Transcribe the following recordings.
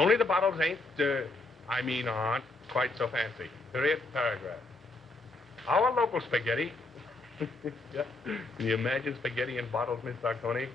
Only the bottles aren't quite so fancy. Period, paragraph. Our local spaghetti. Yeah. Can you imagine spaghetti in bottles, Miss Sarconi?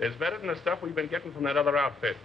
It's better than the stuff we've been getting from that other outfit.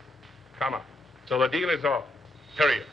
Come on. So the deal is off. Period.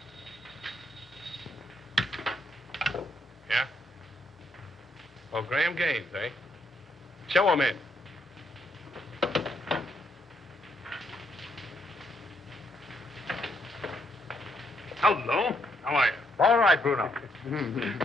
Yeah? Oh, Graham Gaines, eh? Show him in. Hello. How are you? All right, Bruno.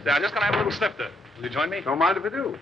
Now, just gonna have a little sniff there. Will you join me? Don't mind if I do.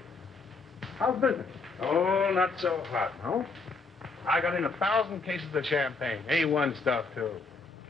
How's business? Oh, not so hot. No? I got in 1,000 cases of champagne. A1 stuff, too.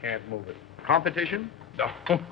Can't move it. Competition?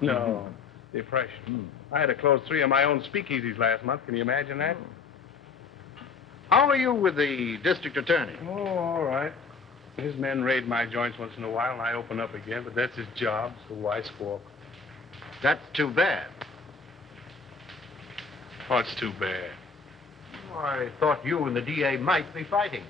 No. Depression. I had to close 3 of my own speakeasies last month. Can you imagine that? How are you with the district attorney? Oh, all right. His men raid my joints once in a while, and I open up again, but that's his job, so why squawk? That's too bad. What's too bad? Oh, I thought you and the DA might be fighting.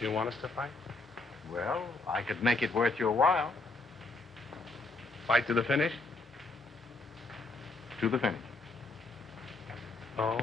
Do you want us to fight? Well, I could make it worth your while. Fight to the finish? To the finish. Oh.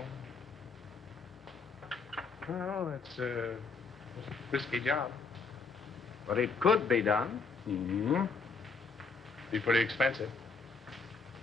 Well, that's a risky job. But it could be done. Mm-hmm. Be pretty expensive.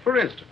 For instance?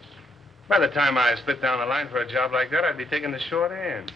By the time I split down the line for a job like that, I'd be taking the short end.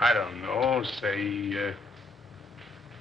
I don't know, say,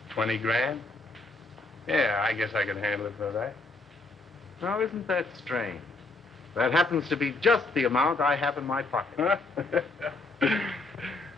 20 grand? Yeah, I guess I could handle it for that. Now, isn't that strange? That happens to be just the amount I have in my pocket.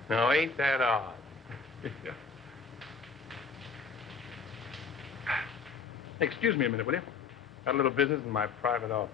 No, ain't that odd? Excuse me a minute, will you? Got a little business in my private office.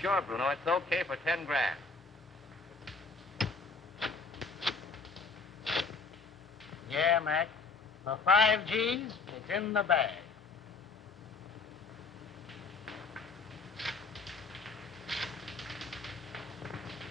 Sure, Bruno. It's okay for 10 grand. Yeah, Mac. For 5 G's, it's in the bag.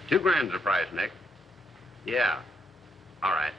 $2 grand's the price, Nick. Yeah. All right.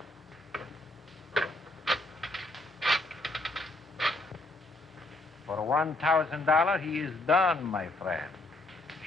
For $1,000, he is done, my friend.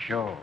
Sure.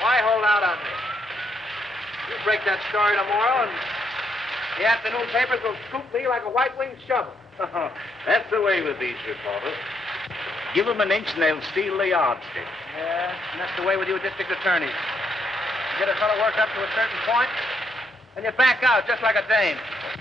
Why hold out on me? You break that story tomorrow, and the afternoon papers will scoop me like a white-winged shovel. That's the way with these reporters. Give them an inch and they'll steal the yardstick. Yeah, and that's the way with you district attorneys. You get a fellow worked up to a certain point, and you back out just like a dame.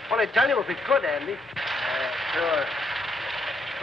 Well, they'd tell you if he could, Andy. Yeah, sure.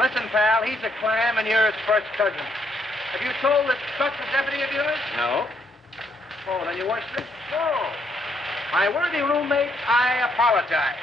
Listen, pal, he's a clam and you're his first cousin. Have you told this truck a deputy of yours? No. Oh, then you weren't sick? No. My worthy roommate, I apologize.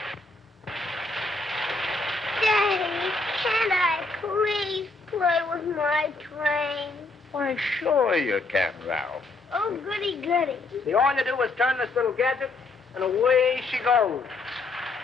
Daddy, can't I please play with my train? Why, sure you can, Ralph. Oh, goody, goody. See, all you do is turn this little gadget, and away she goes.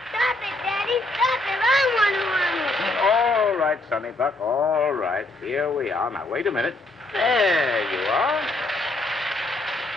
Stop it, Daddy, stop it. I want to run it. All right, Sonny Buck, all right. Here we are. Now, wait a minute. There you are.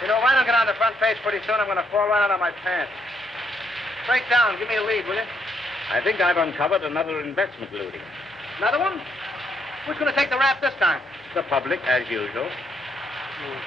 You know, if I don't get on the front page pretty soon, I'm going to fall right out of my pants. Break down. Give me a lead, will you? I think I've uncovered another investment looting. Another one? Who's going to take the rap this time? The public, as usual.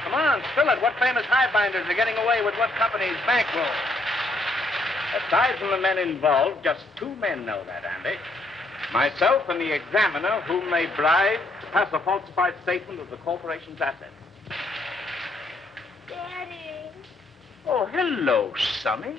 Come on, spill it. What famous highbinders are getting away with what company's bankroll? Aside from the men involved, just 2 men know that, Andy. Myself and the examiner, whom they bribed to pass a falsified statement of the corporation's assets. Daddy. Oh, hello, Sonny.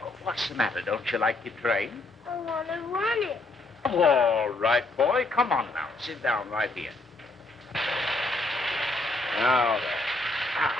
Oh, what's the matter? Don't you like your train? I want to run it. Oh, all right, boy. Come on now. Sit down right here. Now, there.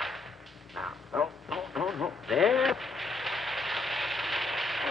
There.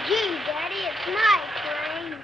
Gee, Daddy, it's my train.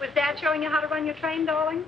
Was Dad showing you how to run your train, darling?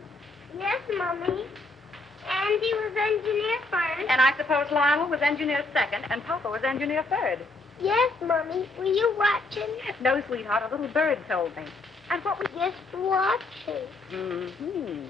Yes, Mommy. Andy was engineer first. And I suppose Lionel was engineer second, and Papa was engineer third. Yes, Mommy. Were you watching? No, sweetheart, a little bird told me. And what was... Just watching. Mm-hmm.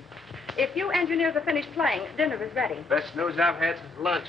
If you engineers are finished playing, dinner is ready. Best news I've had since lunch.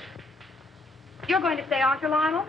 You're going to stay, aren't you, Lionel?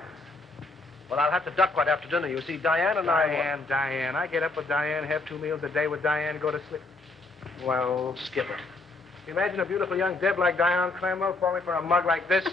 Well, I'll have to duck right after dinner. You see, Diane and Diane. I get up with Diane, have 2 meals a day with Diane, go to sleep. Well, Skipper. Imagine a beautiful young Deb like Diane Cranwell falling for a mug like this.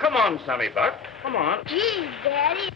Come on, Sonny Buck. Come on. Gee, Daddy.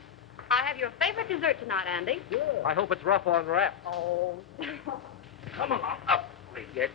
I have your favorite dessert tonight, Andy. Yeah. I hope it's rough on wrap. Oh. Come on, up we get.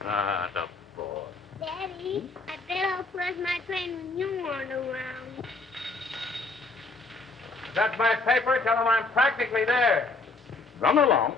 The boy. Daddy, I bet I'll flush my train when you aren't around. That's my paper. Tell them I'm practically there. Run along.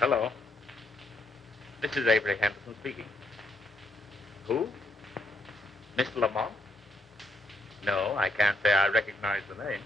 Hello. This is Avery Henderson speaking. Who? Mr. Lamont? No, I can't say I recognize the name.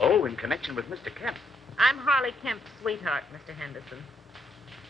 Oh, in connection with Mr. Kemp. I'm Harley Kemp's sweetheart, Mr. Henderson.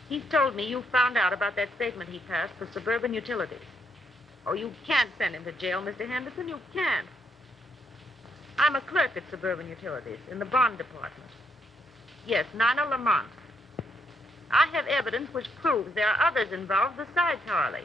He's told me you found out about that statement he passed for Suburban Utilities. Oh, you can't send him to jail, Mr. Henderson. You can't. I'm a clerk at Suburban Utilities in the bond department. Yes, Nina Lamont. I have evidence which proves there are others involved besides Harley.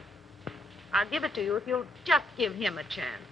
I'll give it to you if you'll just give him a chance.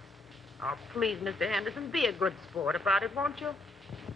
Oh, please, Mr. Henderson, be a good sport about it, won't you?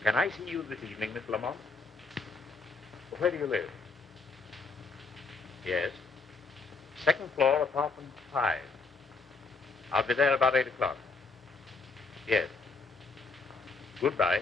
Can I see you this evening, Miss Lamont? Where do you live? Yes. Second floor, apartment 5. I'll be there about 8 o'clock. Yes. Goodbye.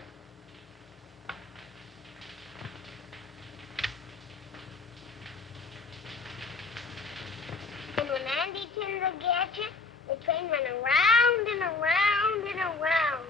And when Andy turned the gadget, the train went around and around and around.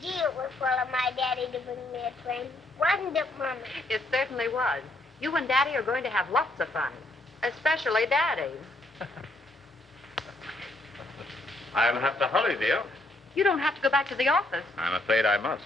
Gee, it was full of my daddy to bring me a train. Wasn't it, Mama? It certainly was. You and Daddy are going to have lots of fun. Especially Daddy. I'll have to hurry, dear. You don't have to go back to the office. I'm afraid I must.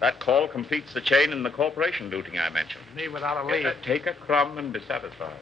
That call completes the chain in the corporation looting I mentioned. Me without a lead. Take a crumb and be satisfied.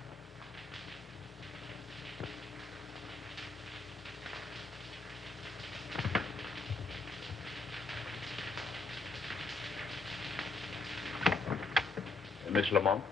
Miss Lamont?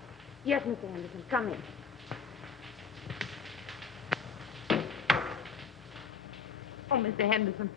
Yes, Mr. Henderson, come in. Oh, Mr. Henderson,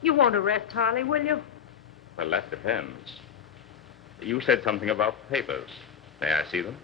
you won't arrest Harley, will you? Well, that depends. You said something about papers. May I see them?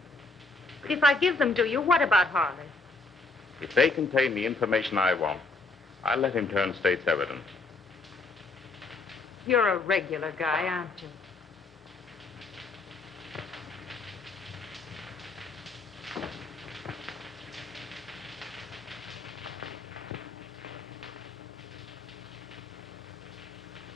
If I give them to you, what about Harley? If they contain the information I want, I'll let him turn state's evidence. You're a regular guy, aren't you?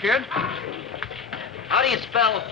Kid? How do you spell?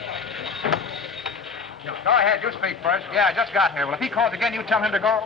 Go ahead, you speak first. Yeah, I just got here. Well, if he calls again, you tell him to go.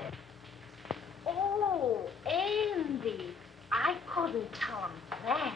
Oh, Andy. I couldn't tell him that.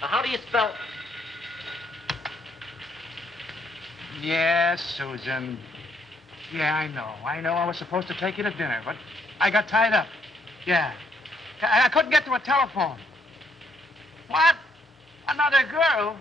How do you spell? Yes, Susan. Yeah, I know. I was supposed to take you to dinner, but I got tied up. Yeah. I couldn't get to a telephone. What? Another girl?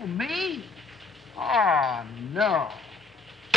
Oh, me? Oh, no.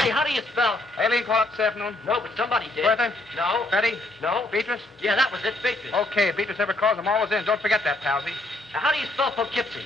Hey, how do you spell? Aileen called up this afternoon. No, but somebody did. Bertha? No. Betty? No. Beatrice? Yeah, that was it, Beatrice. Okay, if Beatrice ever calls, I'm always in. Don't forget that, Palsy. Now, how do you spell Poughkeepsie?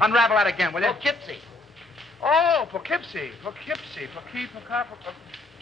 Unravel that again, will you? Poughkeepsie. Oh, Poughkeepsie. Poughkeepsie.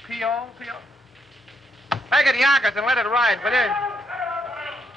P-O. Make it Yonkers and let it ride, will you?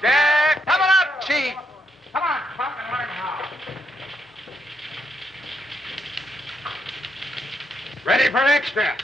Jack, coming up, Chief. Come on, Pop, and learn how. Ready for extra.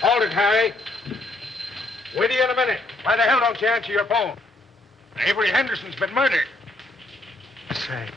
Hold it, Harry. With you in a minute. Why the hell don't you answer your phone? Avery Henderson's been murdered. Say.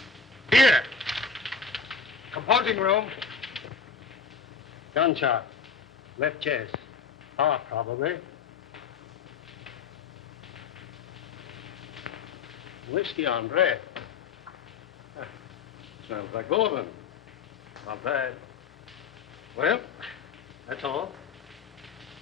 Here. Composing room. Gunshot. Left chest. Heart, probably. Whiskey on bread. Smells like bourbon. Not bad. Well, that's all.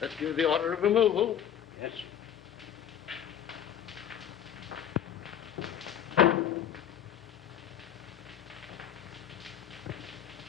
Let's give the order of removal. Yes.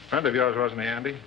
Friend of yours, wasn't he, Andy?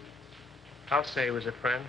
I'll say he was a friend.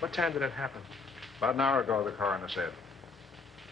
What time did it happen? About an hour ago, the coroner said.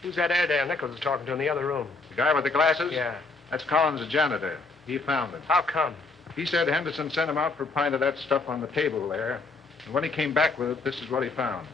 Who's that Airedale Nichols is talking to in the other room? The guy with the glasses? Yeah. That's Collins, the janitor. He found him. How come? He said Henderson sent him out for a pint of that stuff on the table there. And when he came back with it, this is what he found.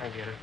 I get it.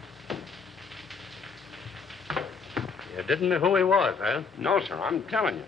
You didn't know who he was, huh? No, sir, I'm telling you.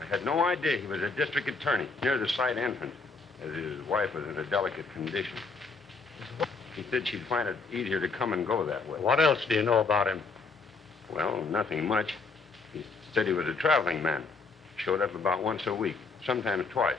I had no idea he was a district attorney near the side entrance, as his wife was in a delicate condition. He said she'd find it easier to come and go that way. What else do you know about him? Well, nothing much. He said he was a traveling man. Showed up about once a week, sometimes twice.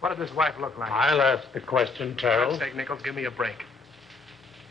What did his wife look like? I'll ask the question, For Carrol. God's sake, Nichols, give me a break.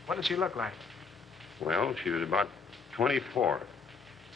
What did she look like? Well, she was about 24,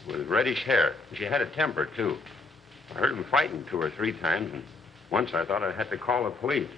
with reddish hair. She had a temper, too. I heard him fighting 2 or 3 times, and once I thought I had to call the police.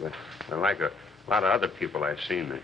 But like a lot of other people I've seen, they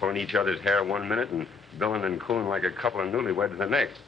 pulling each other's hair one minute and billing and cooling like a couple of newlyweds the next.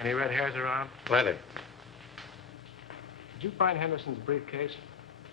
Any red hairs around? Plenty. Did you find Henderson's briefcase?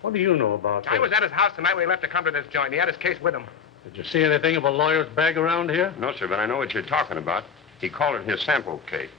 What do you know about this? I was at his house tonight when he left to come to this joint. He had his case with him. Did you see anything of a lawyer's bag around here? No, sir, but I know what you're talking about. He called it his sample case.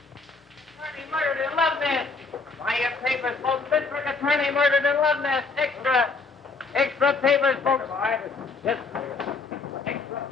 Attorney murdered in Love Nest. Buy your papers, folks. District attorney murdered in Love Nest. Extra. Extra papers, folks. Yes. Extra.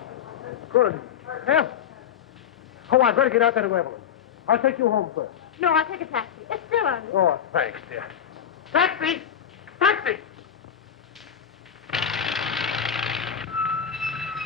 Good. Em. Come on, better get out there to Evelyn. I'll take you home first. No, I'll take a taxi. It's still on. Oh, thanks, dear. Taxi. Taxi.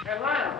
Hey, Lionel.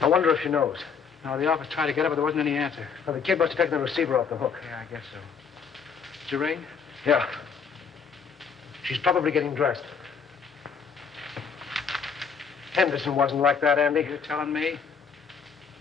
I wonder if she knows. No, the office tried to get her, but there wasn't any answer. Well, the kid must have taken the receiver off the hook. Yeah, I guess so. Did you ring? Yeah. She's probably getting dressed. Henderson wasn't like that, Andy. You're telling me?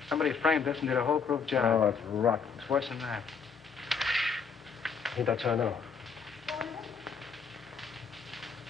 Somebody framed this and did a whole-proof job. Oh, it's rotten. It's worse than that. I think that's her now.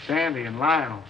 Sandy and Lionel.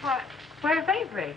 What? Where's Avery?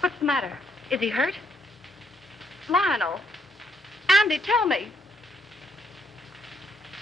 What's the matter? Is he hurt? Lionel. Andy, tell me.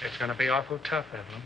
It's going to be awful tough, Evelyn.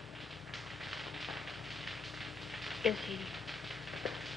Is he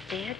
dead?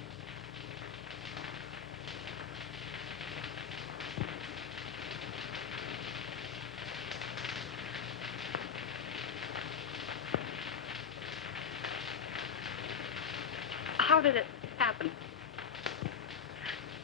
How did it happen?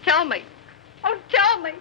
Tell me. Oh, tell me.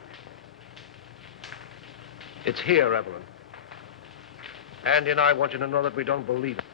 It's here, Evelyn. Andy and I want you to know that we don't believe it.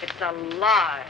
It's a lie.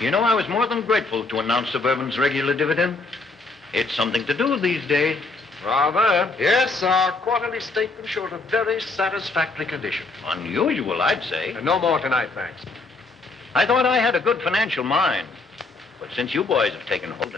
You know, I was more than grateful to announce Suburban's regular dividend. It's something to do these days. Rather. Yes, our quarterly statement showed a very satisfactory condition. Unusual, I'd say. No more tonight, thanks. I thought I had a good financial mind. But since you boys have taken hold,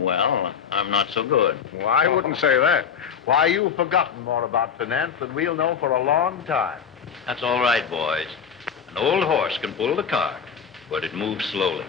well, I'm not so good. Well, I wouldn't say that. Why, you've forgotten more about finance than we'll know for a long time. That's all right, boys. An old horse can pull the cart, but it moves slowly.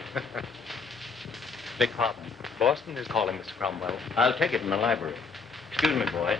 Beg pardon. Boston is calling, Mr. Cromwell. I'll take it in the library. Excuse me, boy.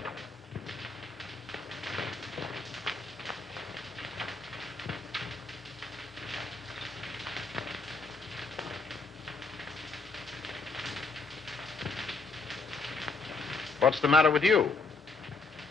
What's the matter with you?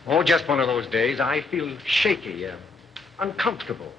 Oh, just one of those days. I feel shaky, uncomfortable.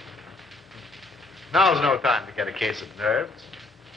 Now's no time to get a case of nerves.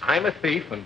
I'm a thief, and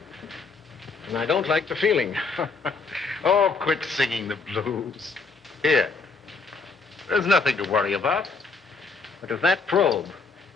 I don't like the feeling. Oh, quit singing the blues. Here. There's nothing to worry about. But if that probe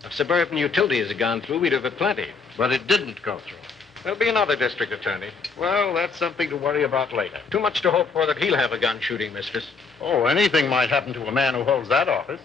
of suburban utilities had gone through, we'd have plenty. But it didn't go through. There'll be another district attorney. Well, that's something to worry about later. Too much to hope for that he'll have a gun shooting mistress. Oh, anything might happen to a man who holds that office.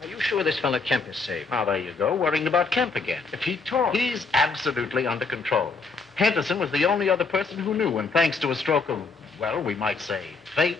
Are you sure this fellow Kemp is safe? Now, there you go, worrying about Kemp again. If he talks. He's absolutely under control. Henderson was the only other person who knew, and thanks to a stroke of, well, we might say, fate,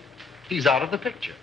he's out of the picture.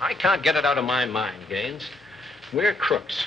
I can't get it out of my mind, Gaines. We're crooks.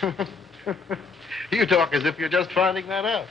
You talk as if you're just finding that out.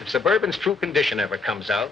If Suburban's true condition ever comes out,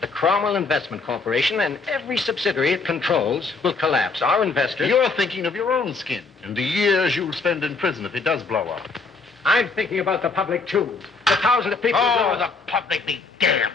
the Cromwell Investment Corporation and every subsidiary it controls will collapse. Our investors... You're thinking of your own skin and the years you'll spend in prison if it does blow up. I'm thinking about the public, too. The thousands of people... Oh, the public be damned.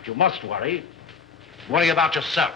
If you must worry, worry about yourself.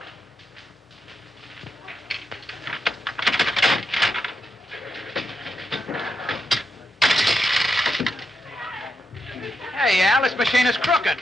Hey, Al, this machine is crooked.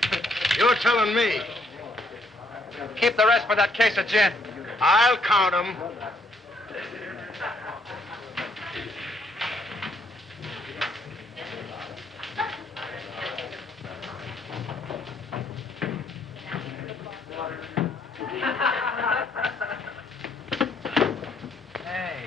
You're telling me. Keep the rest for that case of gin. I'll count 'em.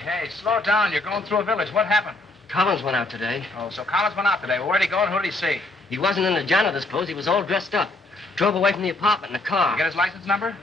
Hey, slow down. You're going through a village. What happened? Collins went out today. Oh, so Collins went out today. Well, where'd he go and who did he see? He wasn't in the janitor's clothes. He was all dressed up. Drove away from the apartment in a car. You get his license number?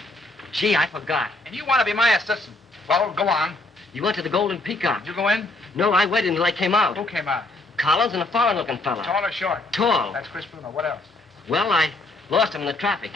Gee, I forgot. And you want to be my assistant. Well, go on. He went to the Golden Peacock. Did you go in? No, I waited until I came out. Who came out? Collins and a foreign-looking fella. Tall or short? Tall. That's Chris Bruno. What else? Well, I lost him in the traffic.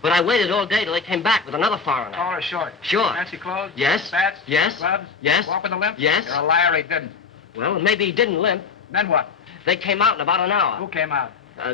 But I waited all day till they came back with another foreigner. Tall or short? Short. Fancy clothes? Yes. Spats? Yes. Gloves? Yes. Walk with a limp? Yes. You're a liar. He didn't. Well, maybe he didn't limp. Then what? They came out in about an hour. Who came out?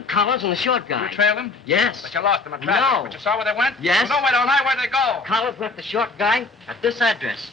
Collins and the short guy. You trailed him? Yes. But you lost him in traffic. No. But you saw where they went? Yes. Well, no, wait, don't I? Where'd they go? Collins left the short guy at this address.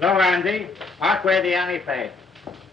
Hello, Andy. Mark where the alley paid.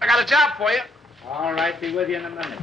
I got a job for you. All right, be with you in a minute.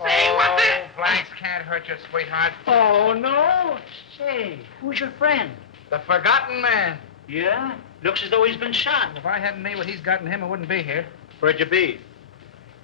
Say, what the? Blanks can't hurt you, sweetheart. Oh, no. Say, who's your friend? The forgotten man. Yeah? Looks as though he's been shot. If I hadn't made what he's got in him, I wouldn't be here. Where'd you be?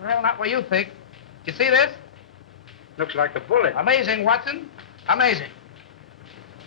Well, not where you think. You see this? Looks like the bullet. Amazing, Watson. Amazing.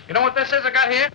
You know what this is I got here?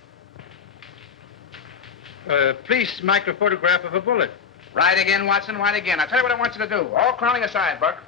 Police microphotograph of a bullet. Right again, Watson, right again. I'll tell you what I want you to do. All clowning aside, Buck.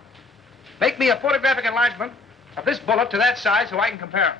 Make me a photographic enlargement of this bullet to that size so I can compare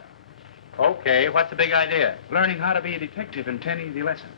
them. Okay, what's the big idea? Learning how to be a detective in 10 easy lessons.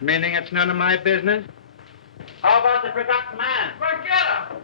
Meaning it's none of my business? How about the forgotten man? Forget him!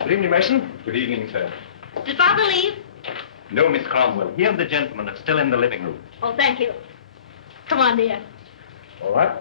Good evening, Mason. Good evening, sir. Did Father leave? No, Miss Cromwell. He and the gentleman are still in the living room. Oh, thank you. Come on, dear. All right.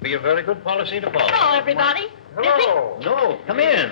Be a very good policy to follow. Hello, everybody. Hello. No, come in.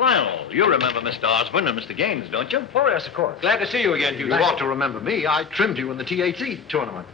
Lionel, you remember Mr. Osborne and Mr. Gaines, don't you? Oh, yes, of course. Glad to see you again, Hugh. You ought to remember me. I trimmed you in the THC tournament.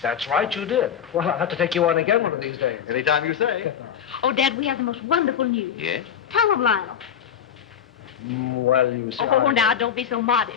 That's right, you did. Well, I'll have to take you on again one of these days. Anytime you say. Oh, Dad, we have the most wonderful news. Yes? Tell them, Lionel. Well, you see. Oh, now, don't be so modest.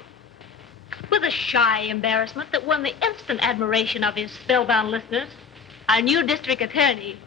With a shy embarrassment that won the instant admiration of his spellbound listeners, our new district attorney.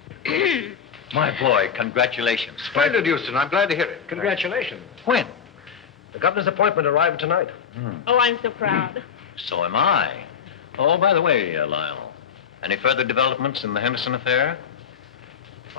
My boy, congratulations. Splendid, Houston. I'm glad to hear it. Congratulations. When? The governor's appointment arrived tonight. Oh, I'm so proud. So am I. Oh, by the way, Lionel, any further developments in the Henderson affair?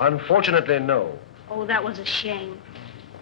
Unfortunately, no. Oh, that was a shame.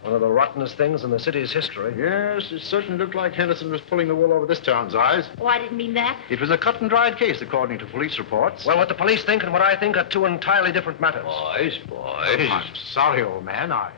One of the rottenest things in the city's history. Yes, it certainly looked like Henderson was pulling the wool over this town's eyes. Oh, I didn't mean that. It was a cut-and-dried case, according to police reports. Well, what the police think and what I think are two entirely different matters. Boys. I'm sorry, old man. I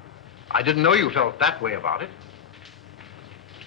didn't know you felt that way about it.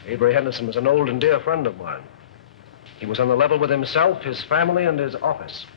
Avery Henderson was an old and dear friend of mine. He was on the level with himself, his family, and his office.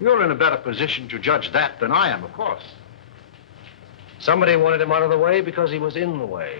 You're in a better position to judge that than I am, of course. Somebody wanted him out of the way because he was in the way.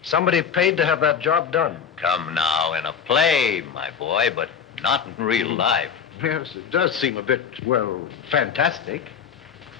Somebody paid to have that job done. Come now, in a play, my boy, but not in real life. Yes, it does seem a bit, well, fantastic.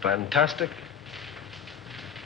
Fantastic.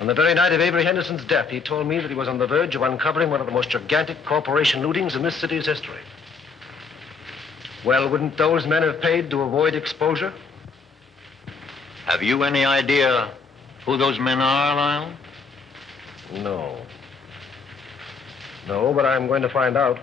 On the very night of Avery Henderson's death, he told me that he was on the verge of uncovering one of the most gigantic corporation lootings in this city's history. Well, wouldn't those men have paid to avoid exposure? Have you any idea who those men are, Lionel? No. No, but I'm going to find out.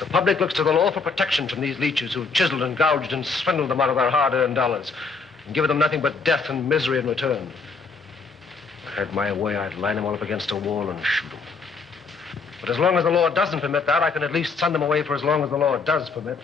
The public looks to the law for protection from these leeches who've chiseled and gouged and swindled them out of their hard-earned dollars and given them nothing but death and misery in return. If I had my way, I'd line them all up against a wall and shoot them. But as long as the law doesn't permit that, I can at least send them away for as long as the law does permit.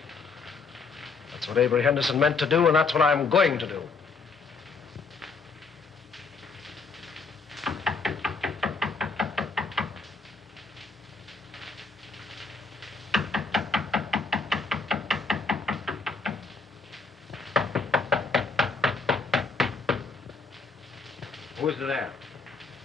That's what Avery Henderson meant to do, and that's what I'm going to do. Who's there?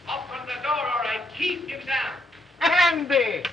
Open the door, all right. Keep him down. Andy!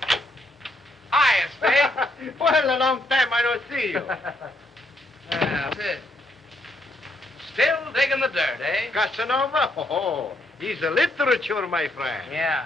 Hiya, Spade. Well, a long time I don't see you. That's it. Still digging the dirt, eh? Casanova? Oh, he's a literature, my friend. Yeah.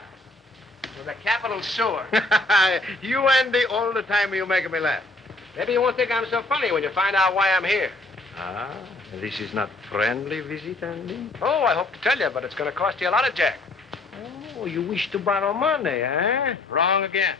With a capital sewer. You, Andy, all the time you make me laugh. Maybe you won't think I'm so funny when you find out why I'm here. Ah, this is not friendly visit, Andy? Oh, I hope to tell you, but it's going to cost you a lot of jack. Oh, you wish to borrow money, eh? Wrong again.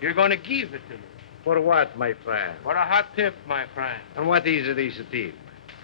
You're going to give it to me. For what, my friend? For a hot tip, my friend. And what is this tip?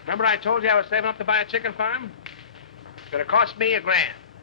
Remember I told you I was saving up to buy a chicken farm? It's going to cost me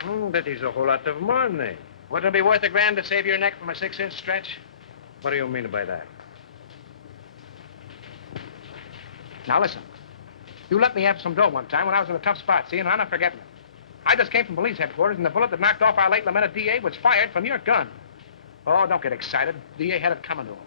$1,000. That is a whole lot of money. Wouldn't it be worth $1,000 to save your neck from a 6-inch stretch? What do you mean by that? Now, listen. You let me have some dough one time when I was in a tough spot, see, and I'm not forgetting it. I just came from police headquarters, and the bullet that knocked off our late lamented DA was fired from your gun. Oh, don't get excited. DA had it coming to him.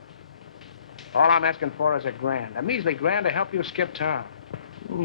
All I'm asking for is $1,000, a measly $1,000 to help you skip town.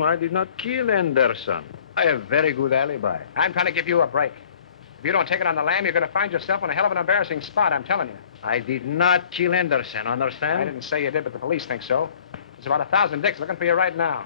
I did not kill Anderson. I have very good alibi. I'm trying to give you a break. If you don't take it on the lam, you're going to find yourself in a hell of an embarrassing spot, I'm telling you. I did not kill Anderson, understand? I didn't say you did, but the police think so. There's about 1,000 dicks looking for you right now.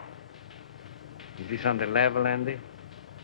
Is this on the level, Andy?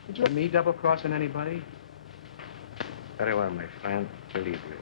Did you me double-crossing anybody? Very well, my friend. Believe me.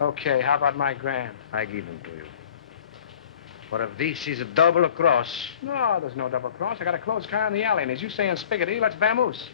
Okay, how about my $1,000? I give them to you. But if this is a double cross... No, there's no double cross. I got a closed car in the alley, and as you say in Spiggity, let's vamoose.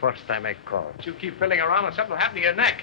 First time I call. But you keep fiddling around and something will happen to your neck.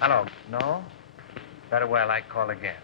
Hello. No? Very well, I call again.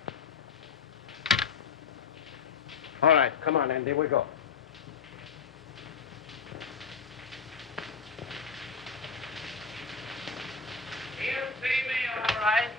All right, come on, Andy, we go. You see me, all right.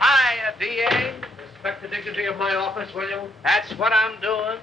Hiya, DA. Respect the dignity of my office, will you? That's what I'm doing.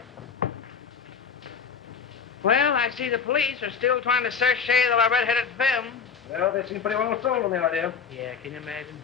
Well, I see the police are still trying to search shade of a red-headed femme. Well, they seem pretty well sold on the idea. Yeah, can you imagine?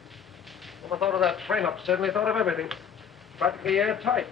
Never thought of that frame-up. Certainly thought of everything. Practically airtight.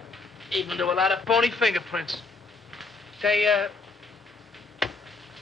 Even do a lot of phony fingerprints. Say,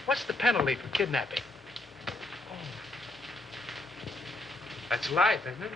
what's the penalty for kidnapping? Oh. That's life, isn't it?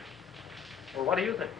Well, what do you think?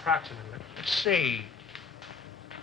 Approximately. Let's see.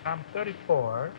I'm 34.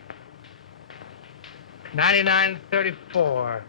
99, 34.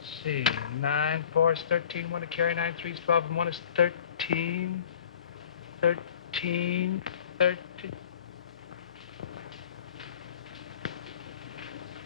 Let's see. 9, 4 is 13. 1 to carry. 9, 3 is 12. And 1 is 13. 13. 13.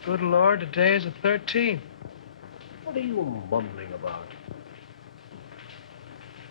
Good Lord, today is the 13th. What are you mumbling about?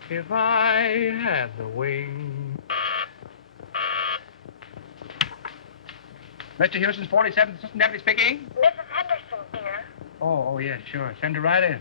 If I had the wing. Mr. Houston's 47th Assistant Deputy speaking. Mrs. Henderson here. Oh, yeah, sure. Send her right in.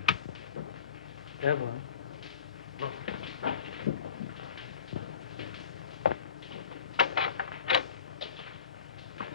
Evelyn.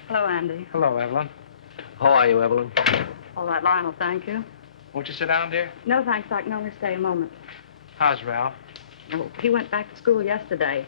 Hello, Andy. Hello, Evelyn. How are you, Evelyn? All right, Lionel, thank you. Won't you sit down, dear? No, thanks. I can only stay a moment. How's Ralph? Oh, he went back to school yesterday.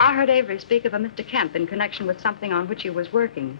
I heard Avery speak of a Mr. Kemp in connection with something on which he was working.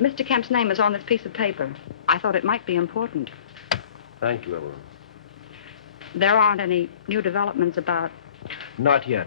Mr. Kemp's name is on this piece of paper. I thought it might be important. Thank you, Evelyn. There aren't any new developments about... Not yet.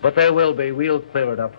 But there will be. We'll clear it up.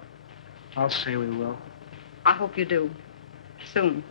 I'll say we will. I hope you do. Soon.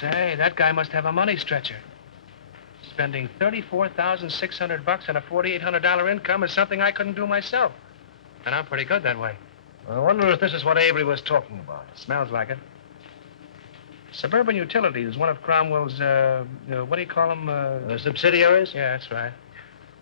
Say, that guy must have a money stretcher. Spending $34,600 on a $4,800 income is something I couldn't do myself. And I'm pretty good that way. I wonder if this is what Avery was talking about. Smells like it. Suburban Utilities, one of Cromwell's, what do you call them? Subsidiaries? Yeah, that's right.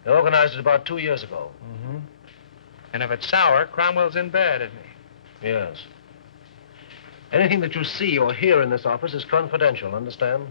They organized it about 2 years ago. Mm-hmm. And if it's sour, Cromwell's in bed, isn't he? Yes. Anything that you see or hear in this office is confidential, understand?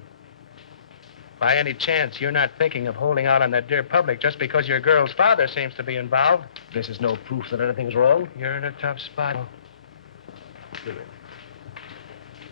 By any chance, you're not thinking of holding out on that dear public just because your girl's father seems to be involved? This is no proof that anything's wrong. You're in a tough spot.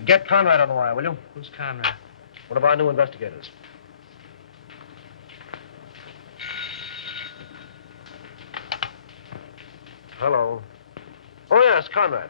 Get Conrad on the wire, will you? Who's Conrad? One of our new investigators. Hello. Oh, yes, Conrad.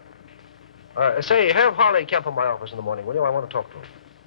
Say, have Harley Kemp in my office in the morning, will you? I want to talk to him.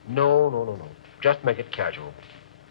No. Just make it casual.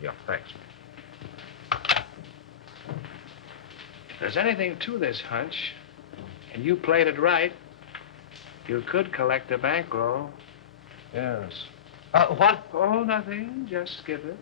Yeah, thanks. If there's anything to this hunch, and you played it right, you could collect a bankroll. Yes. What? Oh, nothing. Just skip it.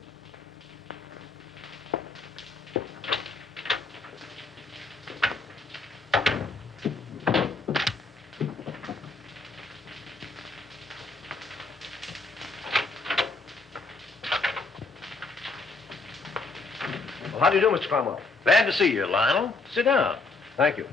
How do you do, Mr. Cromwell? Glad to see you, Lionel. Sit down. Thank you.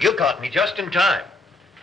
You caught me just in time.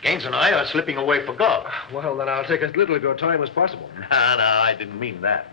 Gaines and I are slipping away for golf. Well, then I'll take as little of your time as possible. No, I didn't mean that.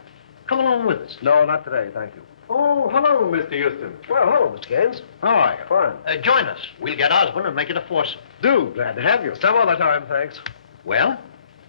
Come along with us. No, not today, thank you. Oh, hello, Mr. Houston. Well, hello, Mr. Gaines. How are you? Fine. Join us. We'll get Osborne and make it a foursome. Do. Glad to have you. Some other time, thanks. Well,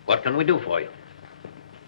what can we do for you?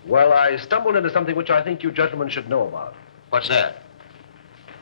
Well, I stumbled into something which I think you gentlemen should know about. What's that?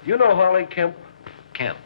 You know Harley Kemp? Kemp.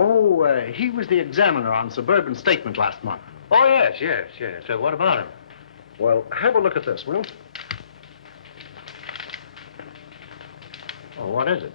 Oh, he was the examiner on Suburban Statement last month. Oh, yes. So what about him? Well, have a look at this, will you? Oh, what is it?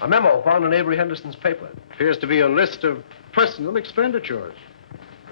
A memo found in Avery Henderson's paper. Appears to be a list of personal expenditures.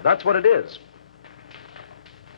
That's what it is.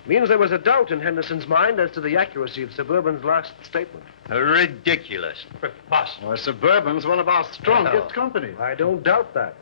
Means there was a doubt in Henderson's mind as to the accuracy of Suburban's last statement. Ridiculous. Preposterous. Well, Suburban's one of our strongest companies. I don't doubt that.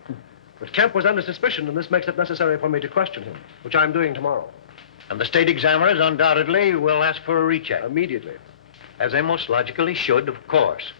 But Kemp was under suspicion, and this makes it necessary for me to question him, which I'm doing tomorrow. And the state examiners undoubtedly will ask for a recheck. Immediately. As they most logically should, of course.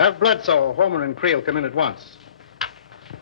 Have Bledsoe, Homer, and Creel come in at once.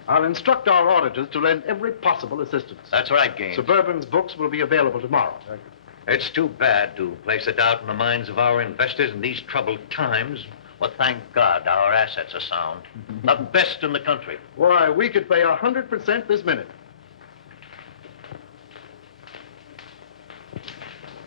I'll instruct our auditors to lend every possible assistance. That's right, Gaines. Suburban's books will be available tomorrow. Thank It's too bad to place a doubt in the minds of our investors in these troubled times. Well, thank God our assets are sound. The best in the country. Why, we could pay 100% this minute.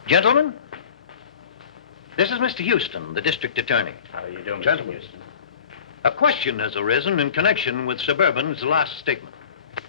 Gentlemen, this is Mr. Houston, the district attorney. How are you doing, Gentlemen. Mr. Houston? A question has arisen in connection with Suburban's last statement.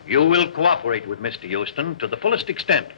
You will cooperate with Mr. Houston to the fullest extent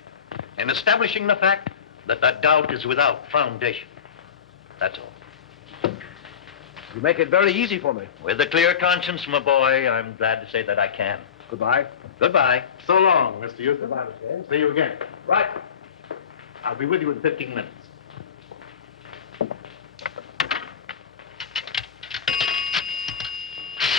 in establishing the fact that that doubt is without foundation. That's all. You make it very easy for me. With a clear conscience, my boy, I'm glad to say that I can. Goodbye. Goodbye. So long, Mr. Houston. Goodbye, Mr. Haynes. See you again. Right. I'll be with you in 15 minutes.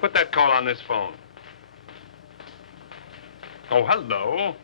Put that call on this phone. Oh, hello.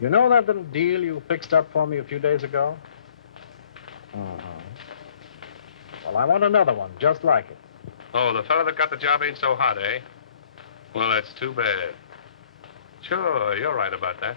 You know that little deal you fixed up for me a few days ago? Well, I want another one just like it. Oh, the fellow that got the job ain't so hot, eh? Well, that's too bad. Sure, you're right about that.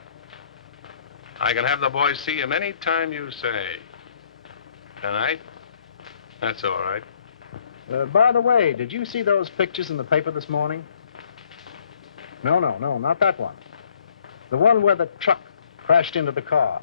I can have the boys see him any time you say. Tonight? That's all right. By the way, did you see those pictures in the paper this morning? No, not that one. The one where the truck crashed into the car.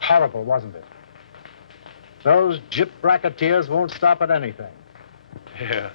Horrible, wasn't it? Those gyp racketeers won't stop at anything. Yeah.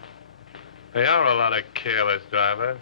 They are a lot of careless drivers.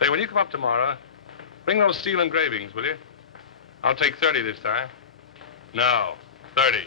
Say, when you come up tomorrow, bring those steel engravings, will you? I'll take 30 this time. No, 30.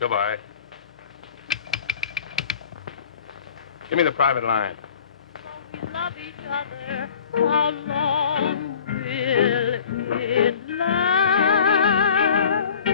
Goodbye. Give me the private line. We love each other. How long will it last?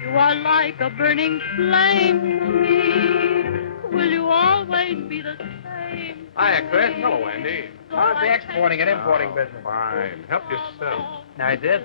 You are like a burning flame to me. Will you always be the same? Hiya, Chris. Hello, Andy. How's the exporting and importing business? Fine. Help yourself. I did.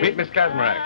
Meet Miss Kazmarek.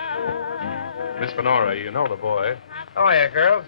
Miss Fenora, you know the boy. Oh, yeah, girls.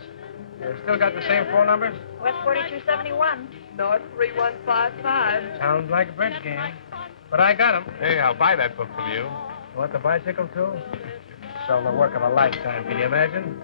You still got the same phone numbers? West 4271. North 3155. Sounds like a bridge game. But I got 'em. Hey, I'll buy that book from you. You want the bicycle, too? Sell the work of a lifetime, can you imagine?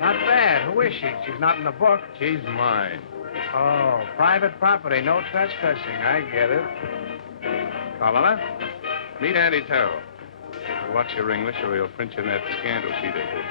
Not bad. Who is she? She's not in the book. She's mine. Oh, private property, no trespassing. I get it. Colonna, meet Andy Terrell. Watch your English or he'll print you in that scandal sheet of his.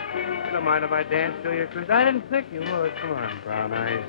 You don't mind if I dance to you, Chris? I didn't think you would. Come on, brown eyes.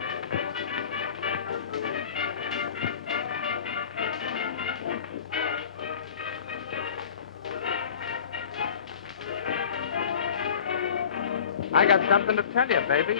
I got something to tell you, baby.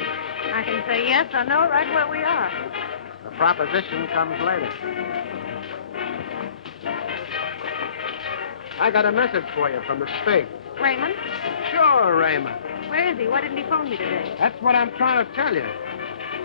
I can say yes or no right where we are. The proposition comes later. I got a message for you from the state. Raymond? Sure, Raymond. Where is he? Why didn't he phone me today? That's what I'm trying to tell you.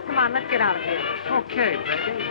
Come on, let's get out of here. Okay, baby.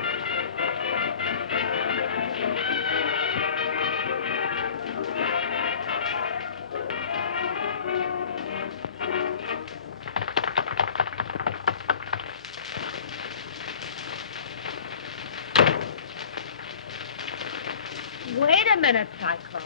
Wait a minute, Cyclone.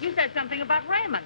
You said something about Raymond.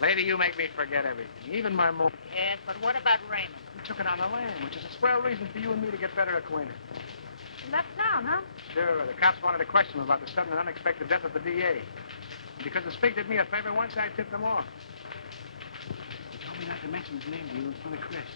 Lady, you make me forget everything, even my mom. Yes, but what about Raymond? We took it on the lam, which is a swell reason for you and me to get better acquainted. He left town, huh? Sure, the cops wanted to question him about the sudden and unexpected death of the DA. And because the Spig did me a favor once, I tipped him off. He told me not to mention his name to you in front of Chris.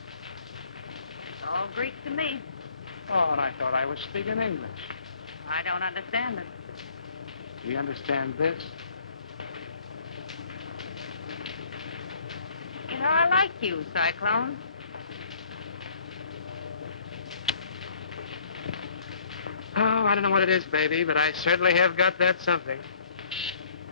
It's all Greek to me. Oh, and I thought I was speaking English. I don't understand it. Do you understand this? You know, I like you, Cyclone. Oh, I don't know what it is, baby, but I certainly have got that something.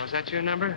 Oh, is that your number?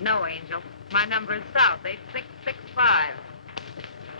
No, Angel. My number is South, 86655. 5.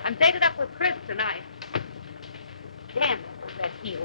I'm dated up with Chris tonight. Damn, that heel.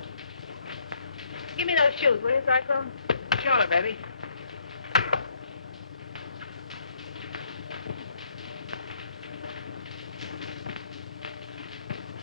Give me those shoes, will you, Cyclone? Sure, baby.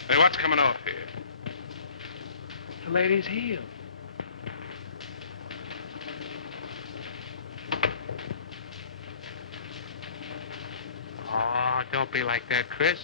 Hey, what's coming off here? The lady's heel. Oh, don't be like that, Chris.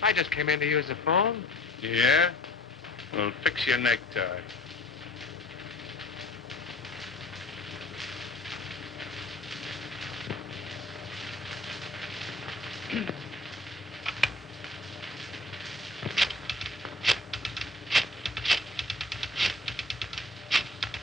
I just came in to use the phone. Yeah? Well, fix your necktie.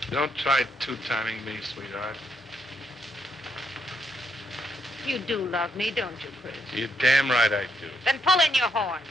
Don't try two-timing me, sweetheart. You do love me, don't you, Chris? You're damn right I do. Then pull in your horns.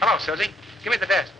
Hello, Susie. Give me the desk.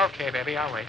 Okay, baby, I'll wait.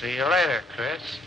See you later, Chris.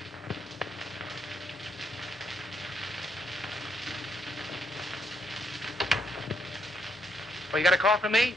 Well, you got a call from me?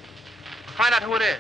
Find out who it is.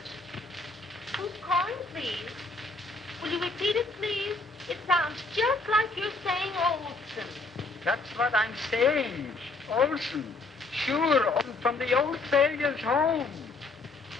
Who's calling, please? Will you repeat it, please? It sounds just like you're saying Olson. That's what I'm saying. Olson. Sure, from the old sailor's home.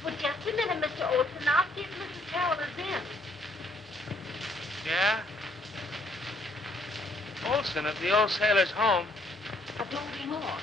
Well, just a minute, Mr. Olson. I'll see if Mrs. Carrol is in. Yeah? Olson at the old sailor's home. Don't be more.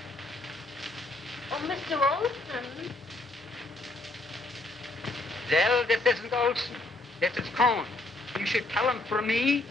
Oh, Mr. Olson. Well, this isn't Olson. This is Cohn. You should tell him for me.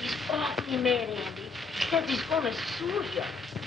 He's awfully mad, Andy. He says he's going to sue you.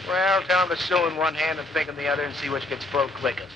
Well, tell him to sue in one hand and think in the other and see which gets full quickest.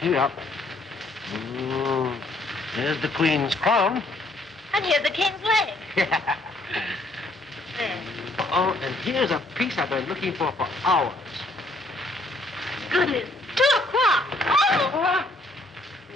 Here. There's the Queen's crown. And here's the king's leg. There. Oh, and here's a piece I've been looking for hours. Goodness, 2 o'clock. Oh!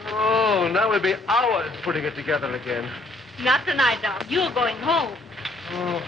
Oh, now we'll be hours putting it together again. Not tonight, Doc. You're going home. Oh.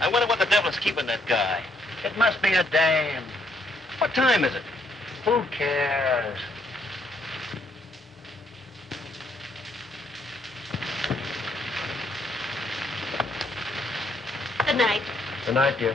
I wonder what the devil's keeping that guy. It must be a dame. What time is it? Who cares? Good night. Good night, dear.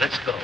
Let's go.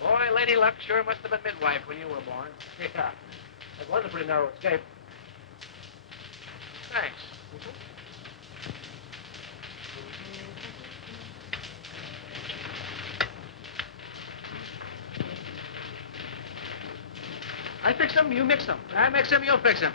Boy, Lady Luck sure must have been midwife when you were born. Yeah, that was a pretty narrow escape. Thanks. I fix them, you mix them. I mix them, you'll fix them.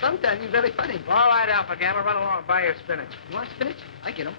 Sometimes you're very funny. All right, Alpha Gamma, run along and buy your spinach. You want spinach? I get them.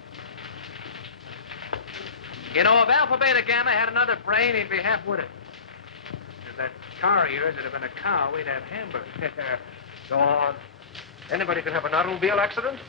You know, if Alpha Beta Gamma had another brain, he'd be half-witted. If that car of yours had been a cow, we'd have hamburgers. Go on. Anybody could have an automobile accident.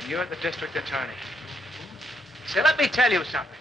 And you're the district attorney. Say, let me tell you something.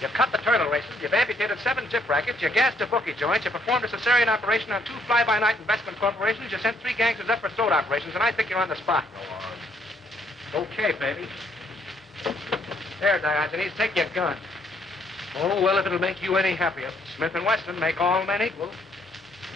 You've cut the turtle races, you've amputated 7 zip rackets, you gassed a bookie joint, you performed a cesarean operation on 2 fly-by-night investment corporations, you sent 3 gangsters up for throat operations, and I think you're on the spot. Go on. Okay, baby. There, Diogenes, take your gun. Oh, well, if it'll make you any happier. Smith & Wesson make all men equal.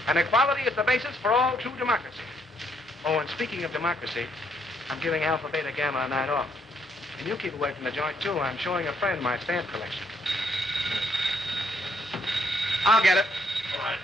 And equality is the basis for all true democracy. Oh, and speaking of democracy, I'm giving Alpha Beta Gamma a night off. And you keep away from the joint, too. I'm showing a friend my stamp collection. I'll get it. All right.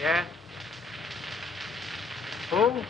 Yeah? Who? Oh,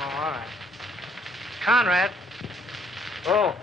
all right. Conrad. Oh.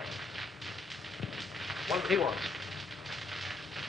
What he wants.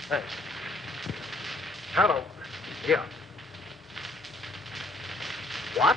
Thanks. Hello. Yeah. What?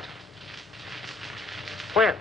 When?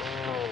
Oh.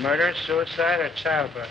Murder, suicide, or childbirth?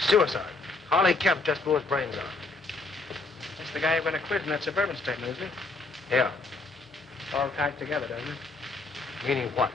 Suicide. Harley Kemp just blew his brains out. That's the guy you're going to quiz in that suburban statement, isn't he? Yeah. All tied together, doesn't it? Meaning what?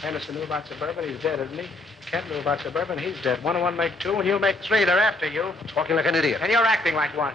Henderson knew about suburban, he's dead, isn't he? Kemp knew about suburban, he's dead. 1 and 1 make 2, and you'll make 3. They're after you. Talking like an idiot. And you're acting like one.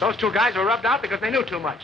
Those 2 guys were rubbed out because they knew too much.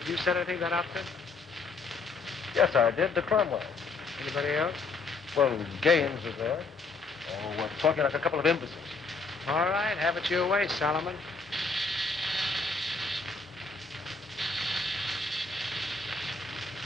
Did you set anything to that outfit? Yes, I did. To Cromwell. Anybody else? Well, Gaines was there. Oh, we're talking like a couple of imbeciles. All right, have it your way, Solomon.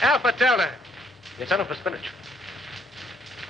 Alpha, tell her. You sent him for spinach.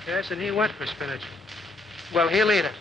Yes, and he went for spinach. Well, he'll eat it.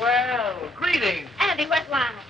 Well, greetings. Andy, where's Lionel?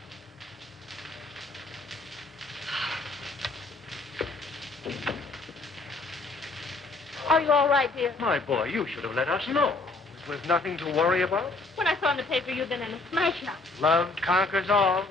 Are you all right, dear? My boy, you should have let us know. This was nothing to worry about. When I saw in the paper you'd been in a smash-up. Love conquers all.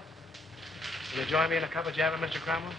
Will you join me in a cup of java, Mr. Cromwell?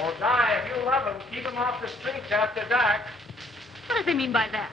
Oh, Di, if you love him, keep him off the streets after dark. What does he mean by that?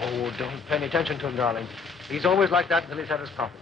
Oh, don't pay any attention to him, darling. He's always like that until he's had his coffee.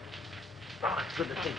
Oh, it's good to see you.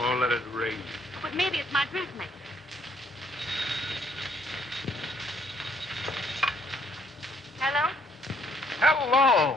Oh, let it ring. But maybe it's my dressmaker. Hello? Hello.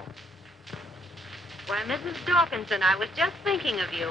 Why, Mrs. Dawkinson, I was just thinking of you.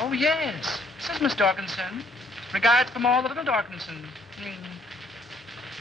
Oh, yes. This is Miss Dawkinson. Regards from all the little Dawkinsons.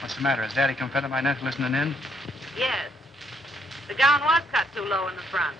What's the matter? Has Daddy come feather my nest listening in? Yes. The gown was cut too low in the front.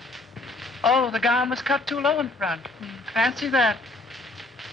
Oh, the gown was cut too low in front. Fancy that.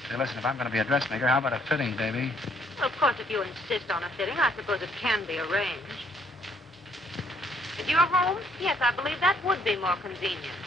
Say, listen, if I'm going to be a dressmaker, how about a fitting, baby? Well, of course, if you insist on a fitting, I suppose it can be arranged. If you're home, yes, I believe that would be more convenient.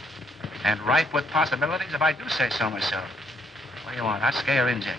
And ripe with possibilities, if I do say so myself. What do you want, Husky or NJ?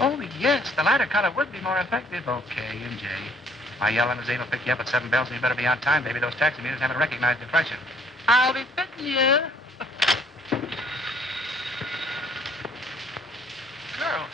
Oh, yes, the lighter color would be more effective. Okay, NJ. My yellow limousine will pick you up at 7 bells, and you better be on time, baby. Those taxi meters haven't recognized the freshen. I'll be fitting you. Girl.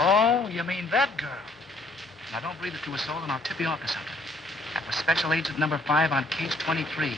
Oh, you mean that girl. Now, don't breathe it to a soul, and I'll tip you off to something. That was special agent number 5 on case 23.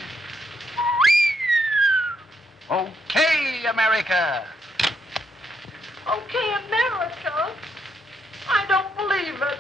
Okay, America. Okay, America. I don't believe it.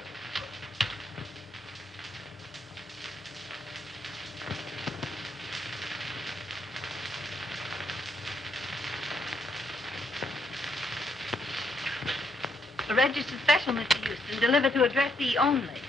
A registered special, Mr. Houston, delivered to address E only.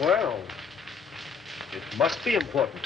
Well, it must be important.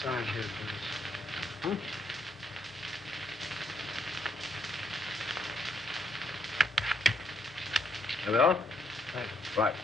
Sign here, please. Here we are. Thank Right.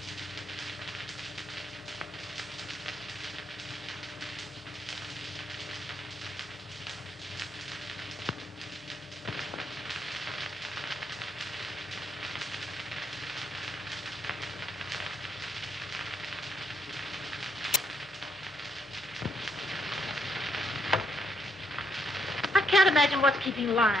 imagine what's keeping Lionel.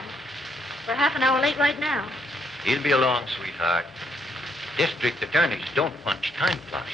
We're half an hour late right now. He'll be along, sweetheart. District attorneys don't punch time clocks.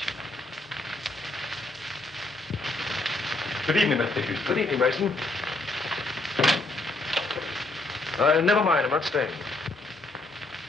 Good evening, Mr. Houston. Good evening, Mason. Never mind, I'm not staying.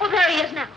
Oh, there he is now.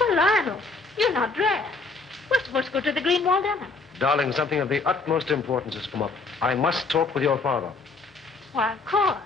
Well, Lionel, you're not dressed. We're supposed to go to the Green Wall dinner. Darling, something of the utmost importance has come up. I must talk with your father. Why, of course.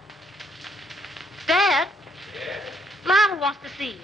Dad? Yes? Lionel wants to see you.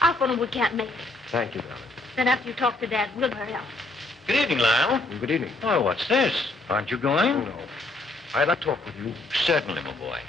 I'll phone him we can't make it. Thank you, darling. Then after you talk to Dad, we'll hurry up. Good evening, Lyle. Good evening. Oh, what's this? Aren't you going? Oh, no. I'd like to talk with you. Certainly, my boy.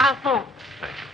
I'll phone. Thank you.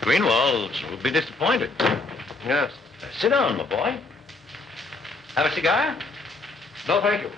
Greenwalds will be disappointed. Yes. Sit down, my boy. Have a cigar? No, thank you.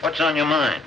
What's on your mind?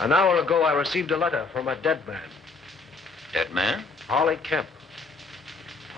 An hour ago, I received a letter from a dead man. Dead man? Harley Kemp.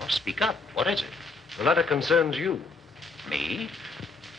Oh, speak up. What is it? The letter concerns you. Me?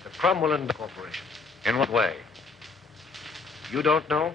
The Cromwell Corporation. In what way? You don't know?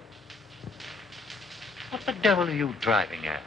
What the devil are you driving at?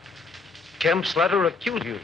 Kemp's letter accused you.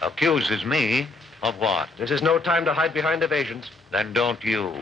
Accuses me of what? This is no time to hide behind evasions. Then don't you.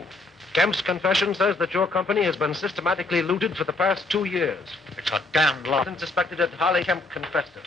Kemp's confession says that your company has been systematically looted for the past 2 years. It's a damned lie. And suspected that Harley Kemp confessed it.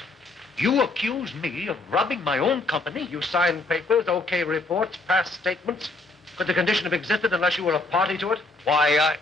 You accuse me of robbing my own company? You signed papers, okay reports, past statements. Could the condition have existed unless you were a party to it? Why,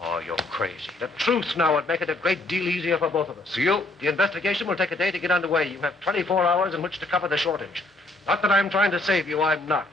Oh, you're crazy. The truth now would make it a great deal easier for both of us. You? The investigation will take a day to get underway. You have 24 hours in which to cover the shortage. Not that I'm trying to save you, I'm not.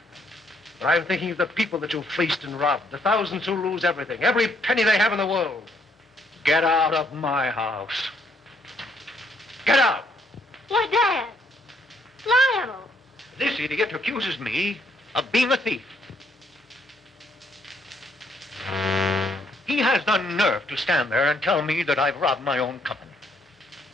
But I'm thinking of the people that you fleeced and robbed, the thousands who lose everything, every penny they have in the world. Get out of my house. Get out! Why, Dad. Lionel. This idiot accuses me of being a thief. He has the nerve to stand there and tell me that I've robbed my own company.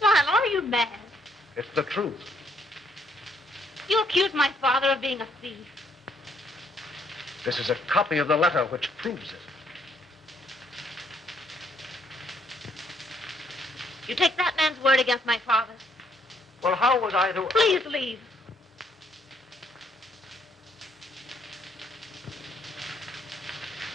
Lionel, are you mad? It's the truth. You accuse my father of being a thief. This is a copy of the letter which proves it. You take that man's word against my father. Well, how was I to... Please leave.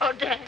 Oh, Dad.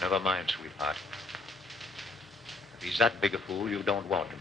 Never mind, sweetheart. If he's that big a fool, you don't want him.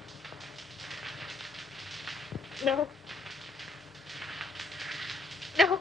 No. No.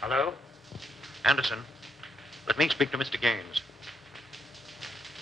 Hello? Anderson, let me speak to Mr. Gaines.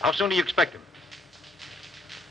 How soon do you expect him?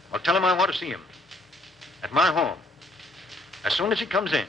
Well, tell him I want to see him. At my home. As soon as he comes in.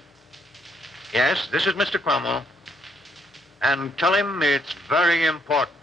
Yes, this is Mr. Cromwell. And tell him it's very important.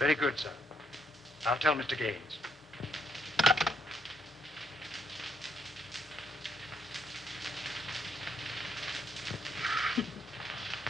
Very good, sir. I'll tell Mr. Gaines.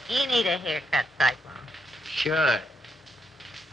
You need a haircut, Cyclone. Sure.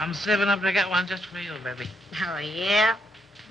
I'm saving up to get one just for you, baby. Oh, yeah?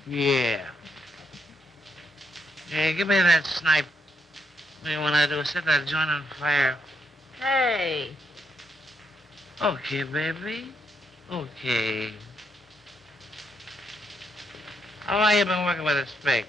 Yeah. Hey, give me that snipe. Maybe when I do, set that joint on fire. Hey. Okay, baby. Okay. How long you been working with a spade?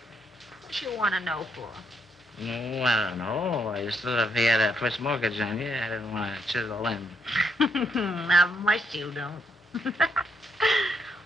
What you want to know for? No, I don't know. I used to live here at First Mortgage on you. I didn't want to chisel in. Not much you don't.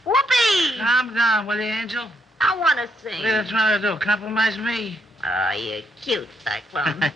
Whoopee! Calm down, will you, Angel? I want to sing. What are you trying to do? Compromise me? Oh, you're cute, Cyclone.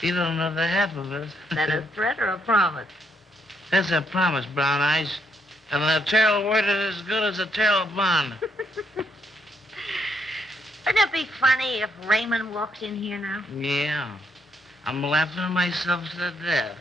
You don't know the half of it. Is that a threat or a promise? That's a promise, Brown Eyes. And the tail word is as good as a tail bond. Wouldn't it be funny if Raymond walked in here now? Yeah. I'm laughing myself to death.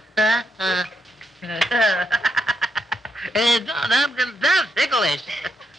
Hey, that's ticklish.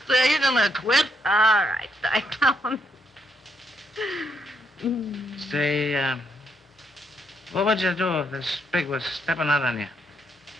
So you gonna quit? All right, Cyclone. Say, what would you do if this pig was stepping out on you?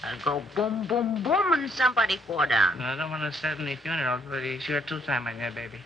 I'd go boom, boom, boom, and somebody fall down. I don't want to start any funerals, but he's sure two-time on you, baby.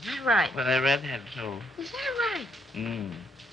Is that right? With a redhead, too. Is that right?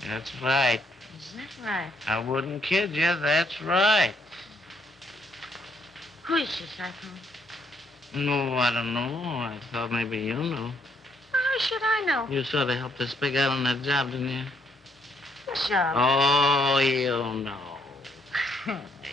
That's right. Is that right? I wouldn't kid you, that's right. Who is she, Cyclone? No, I don't know. I thought maybe you knew. How should I know? You sort of helped this pig out on that job, didn't you? What job? Oh, you know.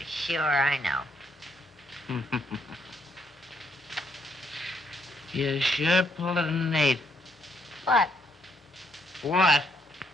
Sure, I know. You sure pulled a Nate. What? What?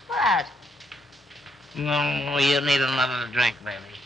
What? No, you need another drink, baby.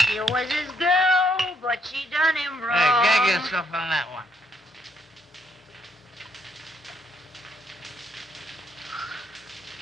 She was his girl, but she done him wrong. Hey, gag yourself on that one.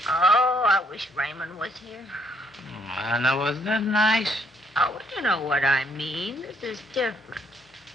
Oh, I wish Raymond was here. Now, wasn't that nice? Oh, you know what I mean. This is different.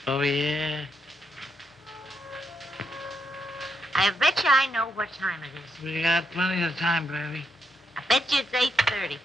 Oh, yeah? I bet you I know what time it is. We got plenty of time, baby. I bet you it's 8:30.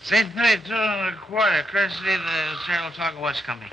It's 8:32 and a quarter. Christy, the serial talker was coming.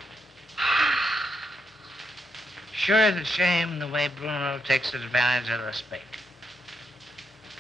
Sure is a shame the way Bruno takes advantage of the spake.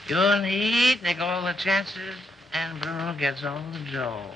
You and he take all the chances, and Bruno gets all the dough.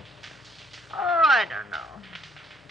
Oh, I don't know.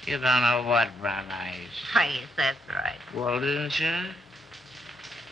You don't know what, Brown Eyes. I guess that's right. Well, didn't you?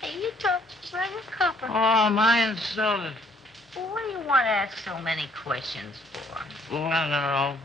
Hey, you talk just like a copper. Oh, my insulted. Well, what do you want to ask so many questions for? Well, I don't know.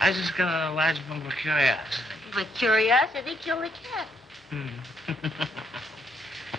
I just got a large bump of curiosity. But curiosity killed the cat.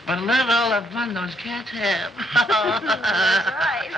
But look at all the fun those cats have. That's right.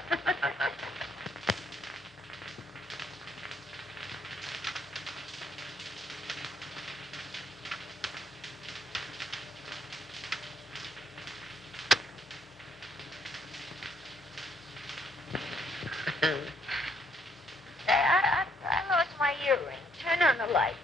I lost my earring. Turn on the light.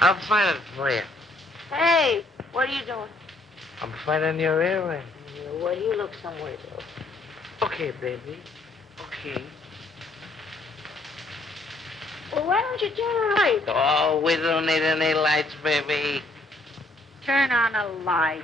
I'll find it for you. Hey, what are you doing? I'm finding your earring. Well, you look somewhere else. Okay, baby. Okay. Well, why don't you turn the light? Oh, we don't need any lights, baby. Turn on a light.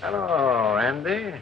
Hello, Andy.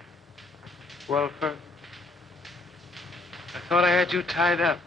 Wilford. I thought I had you tied up.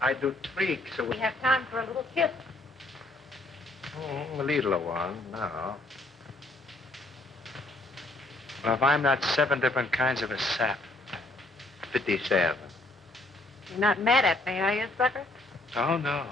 I do tweak, so We have time for a little kiss. A little one, no. Well, if I'm not 7 different kinds of a sap, 57. You're not mad at me, are you, sucker? Oh, no.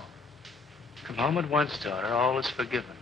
Come home at once, daughter. All is forgiven.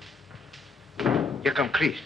Here come Christy.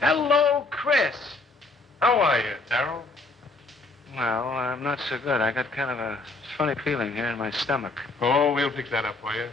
Hello, Chris. How are you, Carrol? Well, I'm not so good. I got kind of a funny feeling here in my stomach. Oh, we'll fix that up for you.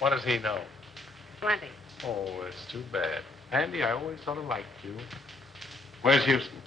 What does he know? Plenty. Oh, it's too bad. Andy, I always sort of liked you. Where's Houston?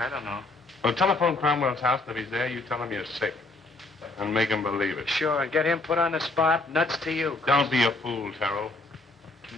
I don't know. Well, telephone Cromwell's house, and if he's there, you tell him you're sick. And make him believe it. Sure, and get him put on the spot. Nuts to you. Chris. Don't be a fool, Carrol.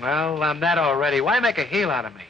Well, I'm that already. Why make a heel out of me?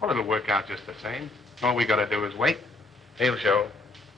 Well, it'll work out just the same. All we gotta do is wait. He'll show.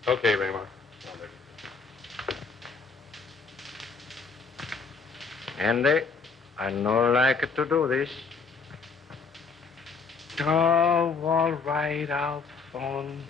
Okay, Raymond. Andy, I no like to do this. Oh, all right, I'll phone.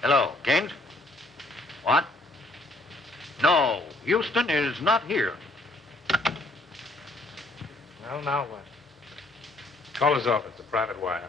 Hello, James? What? No, Houston is not here. Well, now what? Call his office, a private wire.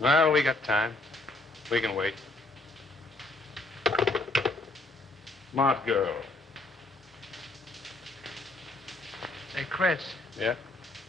Well, we got time. We can wait. Smart girl. Hey, Chris, Yeah?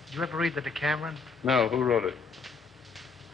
did you ever read the Decameron? No, who wrote it?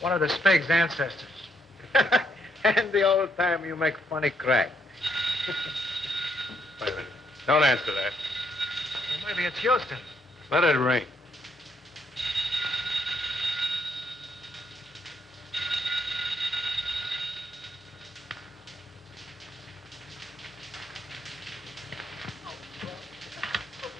One of the Spig's ancestors. And the old time you make funny crack. Wait a minute. Don't answer that. Well, maybe it's Houston. Let it ring.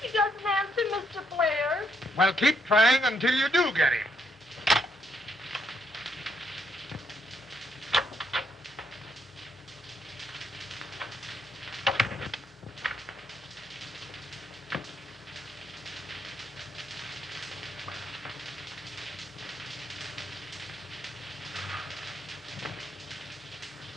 He doesn't answer, Mr. Blair. Well, keep trying until you do get him.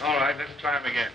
All right, let's try him again.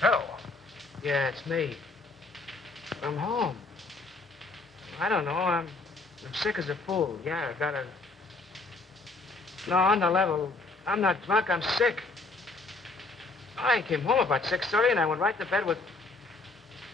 Hello. Yeah, it's me. I'm home. I don't know. I'm sick as a fool. Yeah, I got a... No, on the level. I'm not drunk. I'm sick. I came home about 6:30 and I went right to bed with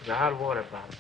a hot water bottle.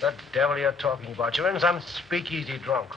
The devil you're talking about. You're in some speakeasy drunk.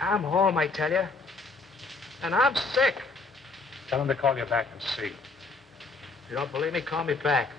I'm home, I tell you. And I'm sick. Tell him to call you back and see. If you don't believe me, call me back.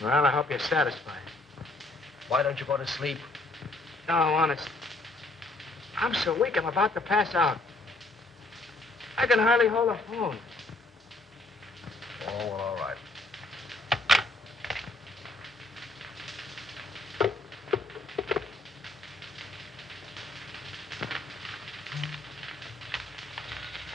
Well, I hope you're satisfied. Why don't you go to sleep? No, honest. I'm so weak, I'm about to pass out. I can hardly hold a phone. Oh, well, all right.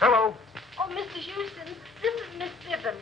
Hello. Oh, Mr. Houston, this is Miss Bibbin.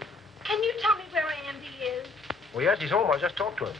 Can you tell me where Andy is? Well, yes, he's home. I just talked to him.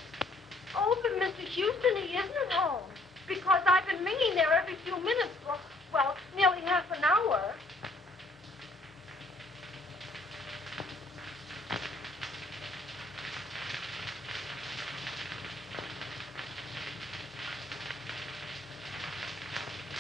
Oh, but Mr. Houston, he isn't at home. Because I've been ringing there every few minutes for, well, nearly half an hour.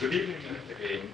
Good evening, Mr. King.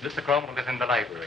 Mr. Cromwell is in the library.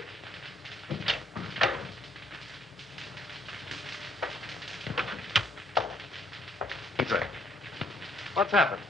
Inside. What's happened?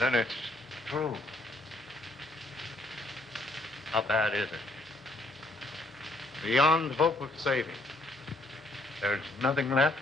Then it's true. How bad is it? Beyond hope of saving. There's nothing left.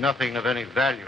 Nothing of any value.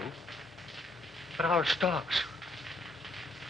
But our stocks,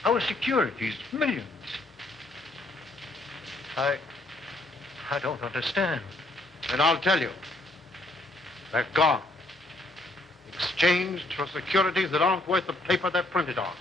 our securities, millions. I don't understand. And I'll tell you. They're gone. Exchanged for securities that aren't worth the paper they're printed on.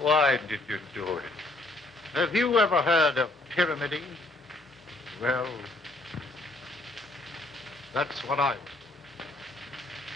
Why did you do it? Have you ever heard of pyramiding? Well, that's what I was doing.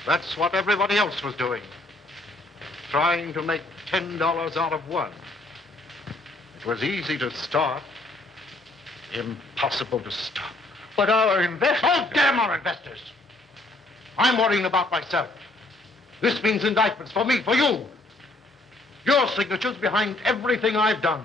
That's what everybody else was doing. Trying to make $10 out of one. It was easy to start. Impossible to stop. But our investors... Oh, damn our investors! I'm worrying about myself. This means indictments for me, for you. Your signature's behind everything I've done.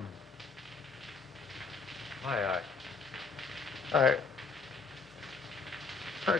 I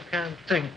can't think.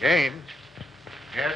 James? Yes?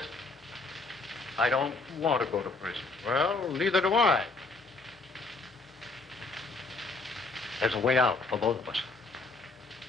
I don't want to go to prison. Well, neither do I. There's a way out for both of us.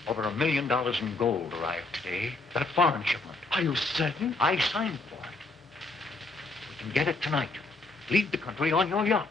Over $1 million in gold arrived today. That foreign shipment. Are you certain? I signed for it. We can get it tonight. Leave the country on your yacht.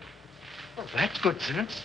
Well, that's good sense.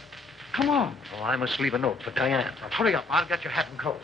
Come on. Oh, I must leave a note for Diane. Now, hurry up. I'll get your hat and coat.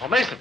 Oh, Mason.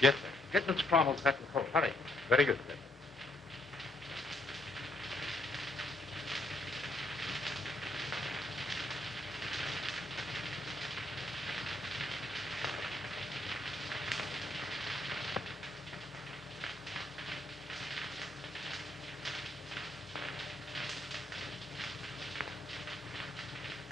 Yes, sir. Get Mr. Cromwell's hat and coat. Hurry. Very good, sir.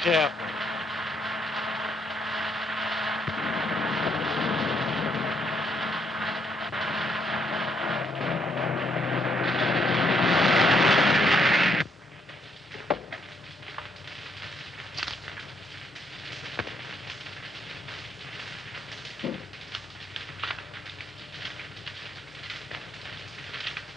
Careful.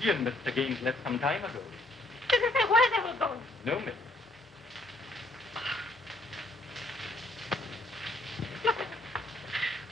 You and Mr. Gaines left some time ago. Did they say where they were going? No, miss.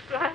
Brian.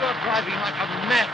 You're driving like a mad.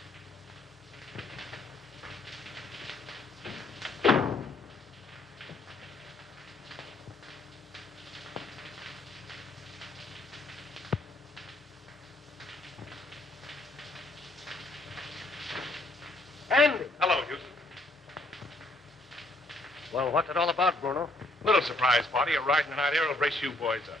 Well, what's it all about, Bruno? Little surprise party. A ride in the night air will brace you boys up.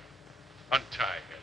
Untie him.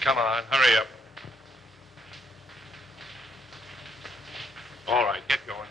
Come on, hurry up. All right, get going.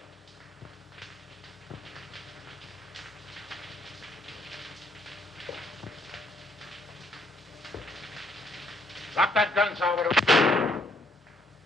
Drop that gun, Salvador.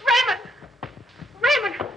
Raymond! Raymond!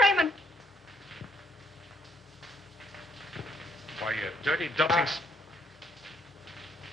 Raymond! Why, you dirty dumping...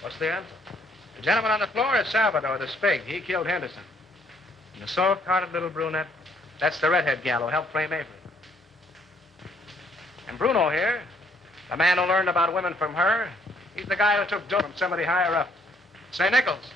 What's the answer? The gentleman on the floor is Salvador, the Spig. He killed Henderson. And the soft-hearted little brunette, that's the redhead gal who helped frame Avery. And Bruno here, the man who learned about women from her, he's the guy who took dough from somebody higher up. Say, Nichols,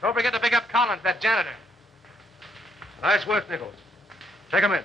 don't forget to pick up Collins, that janitor. Nice work, Nichols. Take him in.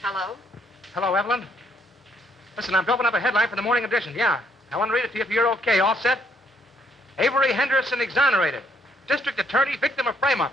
Hello? Hello, Evelyn. Listen, I'm doping up a headline for the morning edition. Yeah. I want to read it to you if you're okay. All set? Avery Henderson exonerated. District attorney, victim of frame-up.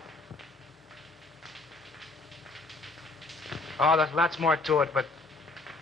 Oh, there's lots more to it, but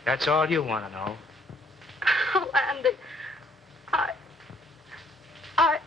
that's all you want to know. Oh, Andy. I...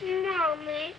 Mommy.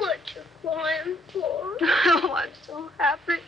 What you crying for? Oh, I'm so happy.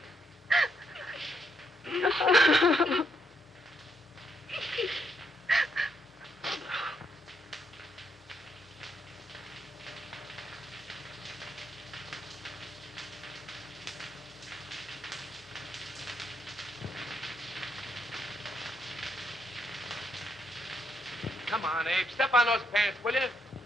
Come on, Abe. Step on those pants, will you?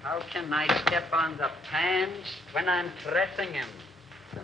How can I step on the pants when I'm pressing him?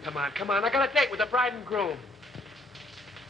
Come on. I got a date with the bride and groom.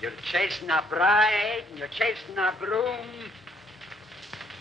You're chasing a bride, and you're chasing a groom.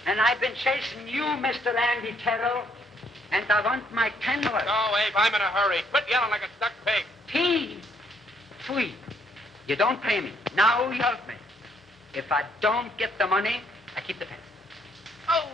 And I've been chasing you, Mr. Andy Terrell. And I want my $10. No, Abe, I'm in a hurry. Quit yelling like a stuck pig. Pig? Pfui. You don't pay me. Now you help me. If I don't get the money, I keep the pants. Oh!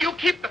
You keep the